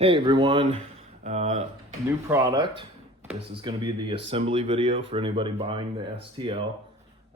Hey everyone, new product. This is going to be the assembly video for anybody buying the STL.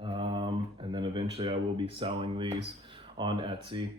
And then eventually I will be selling these on Etsy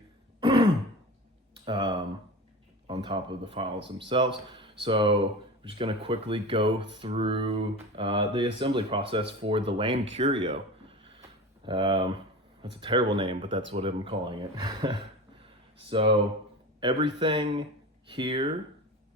on top of the files themselves. So we're just going to quickly go through the assembly process for the lame Curio. That's a terrible name, but that's what I'm calling it. So everything here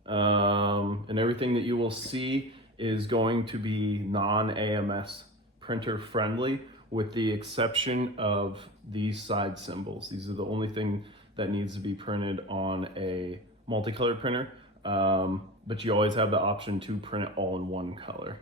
and everything that you will see is going to be non-AMS printer friendly, with the exception of these side symbols. These are the only thing that needs to be printed on a multicolor printer, but you always have the option to print it all in one color.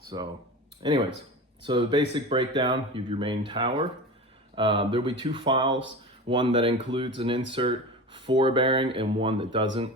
So anyways, so the basic breakdown: you have your main tower. There'll be two files, one that includes an insert for a bearing and one that doesn't.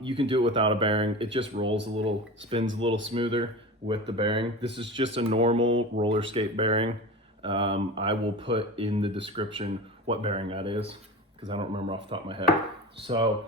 You can do it without a bearing. It just rolls a little, spins a little smoother with the bearing. This is just a normal roller skate bearing. I will put in the description what bearing that is, because I don't remember off the top of my head. So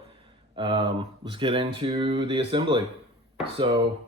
let's get into the assembly. So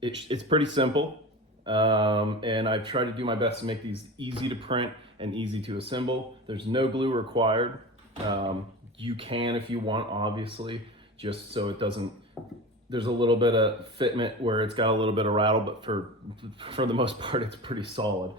it's pretty simple. And I've tried to do my best to make these easy to print and easy to assemble. There's no glue required. You can if you want, obviously, just so it doesn't, there's a little bit of fitment where it's got a little bit of rattle, but for the most part, it's pretty solid.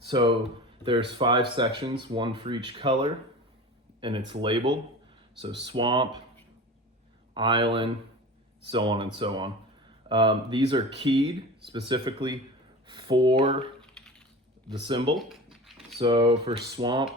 So there's 5 sections, one for each color, and it's labeled. So swamp, island, so on and so on. These are keyed specifically for the symbol. So for swamp,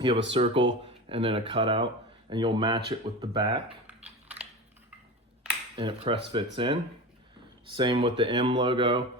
you have a circle and then a cutout, and you'll match it with the back, and it press fits in. Same with the M logo,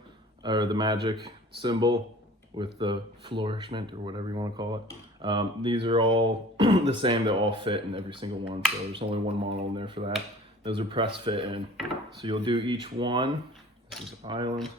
or the magic symbol with the flourishment, or whatever you want to call it. These are all the same. They'll all fit in every single one, so there's only one model in there for that. Those are press fit in. So you'll do each one. This is island,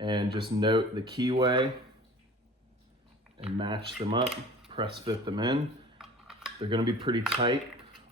and just note the keyway and match them up, press fit them in. They're going to be pretty tight.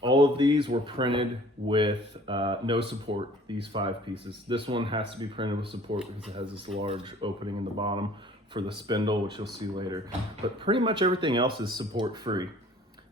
All of these were printed with no support, these 5 pieces. This one has to be printed with support because it has this large opening in the bottom for the spindle, which you'll see later. But pretty much everything else is support free.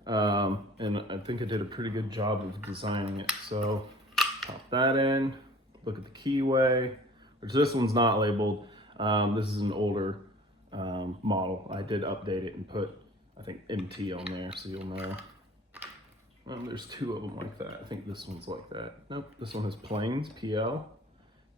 And I think I did a pretty good job of designing it. So pop that in, look at the keyway, which this one's not labeled. This is an older model. I did update it and put, I think, MT on there, so you'll know. There's 2 of them like that. I think this one's like that. Nope, this one has planes, PL,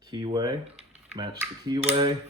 keyway, match the keyway,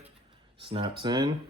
snaps in.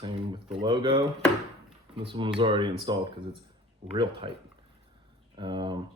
Same with the logo. This one was already installed because it's real tight. And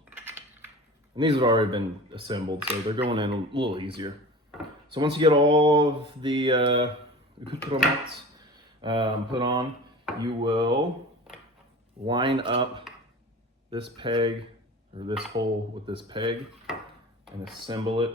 these have already been assembled, so they're going in a little easier. So once you get all of the accoutrements put on, you will line up this peg, or this hole with this peg, and assemble it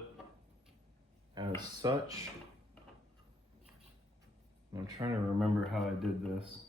as such. I'm trying to remember how I did this.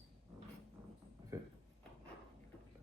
I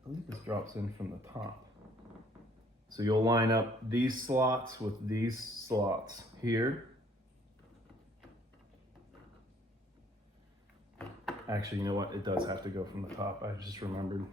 believe this drops in from the top. So you'll line up these slots with these slots here. Actually, you know what? It does have to go from the top. I just remembered.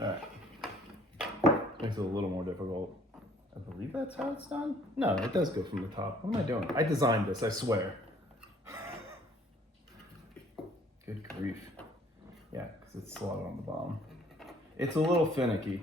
Alright. Makes it a little more difficult. I believe that's how it's done. No, it does go from the top. What am I doing? I designed this, I swear. Good grief. Yeah, because it's slotted on the bottom. It's a little finicky,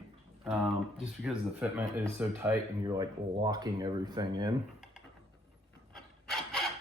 just because the fitment is so tight and you're like locking everything in.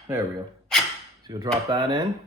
There we go. So you'll drop that in,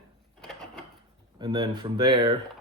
and then from there,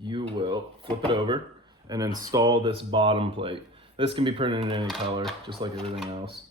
you will flip it over and install this bottom plate. This can be printed in any color, just like everything else.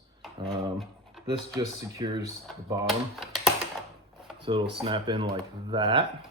This just secures the bottom, so it'll snap in like that.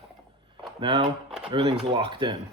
Now, everything's locked in,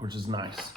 which is nice.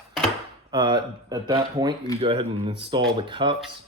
At that point, you can go ahead and install the cups.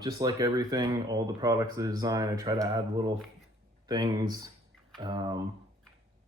Just like everything, all the products I design, I try to add little things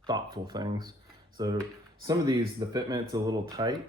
thoughtful things. So some of these, the fitment's a little tight,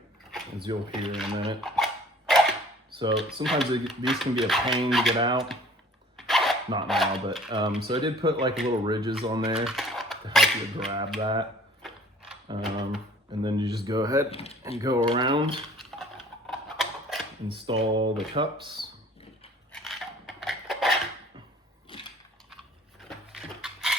as you'll hear in a minute. So sometimes these can be a pain to get out. Not now, but so I did put like little ridges on there to help you grab that. And then you just go ahead and go around, install the cups.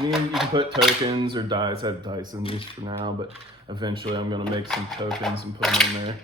You can put tokens or dies. I have dice in these for now, but eventually I'm gonna make some tokens and put them in there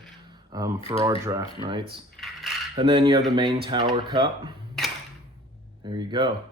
for our draft nights. And then you have the main tower cup. There you go.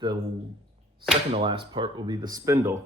The second to last part will be the spindle.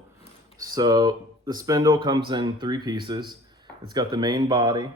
So the spindle comes in 3 pieces. It's got the main body,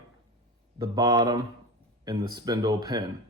the bottom, and the spindle pin.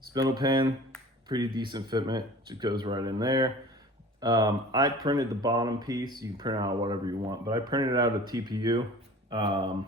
Spindle pin, pretty decent fitment. It goes right in there. I printed the bottom piece. You can print out whatever you want, but I printed out a TPU, Soraya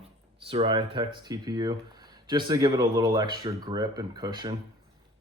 TPU, just to give it a little extra grip and cushion.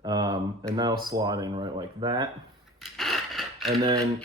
And that'll slot in right like that. And then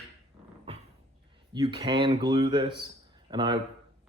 you can glue this, and I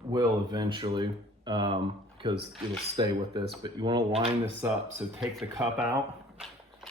will eventually, because it'll stay with this, but you want to line this up. So take the cup out,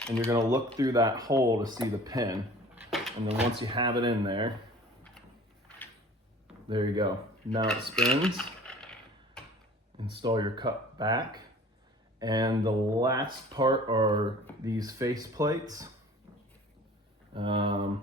and you're going to look through that hole to see the pin. And then once you have it in there, there you go. Now it spins. Install your cup back. And the last part are these face plates. And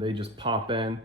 they just pop in.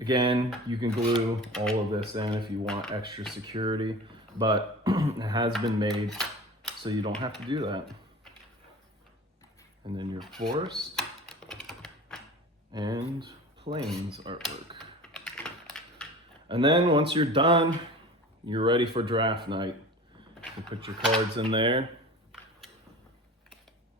Again, you can glue all of this in if you want extra security, but it has been made so you don't have to do that. And then your forest and plains artwork. And then once you're done, you're ready for draft night. You put your cards in there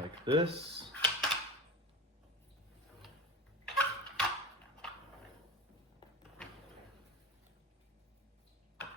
like this.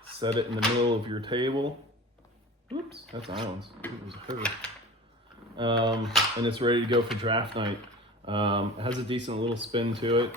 Set it in the middle of your table. Oops, that's Islands. It was a her. And it's ready to go for draft night. It has a decent little spin to it.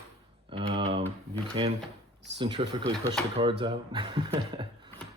You can centrifugally push the cards out.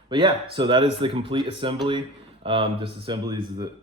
But yeah, so that is the complete assembly. Disassembly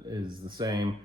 is the same,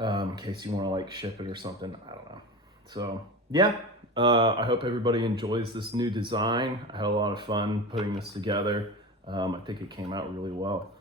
in case you want to like ship it or something. I don't know. So yeah, I hope everybody enjoys this new design. I had a lot of fun putting this together. I think it came out really well.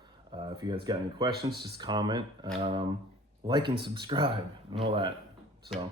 If you guys got any questions, just comment, like and subscribe and all that. So,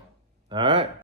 all right.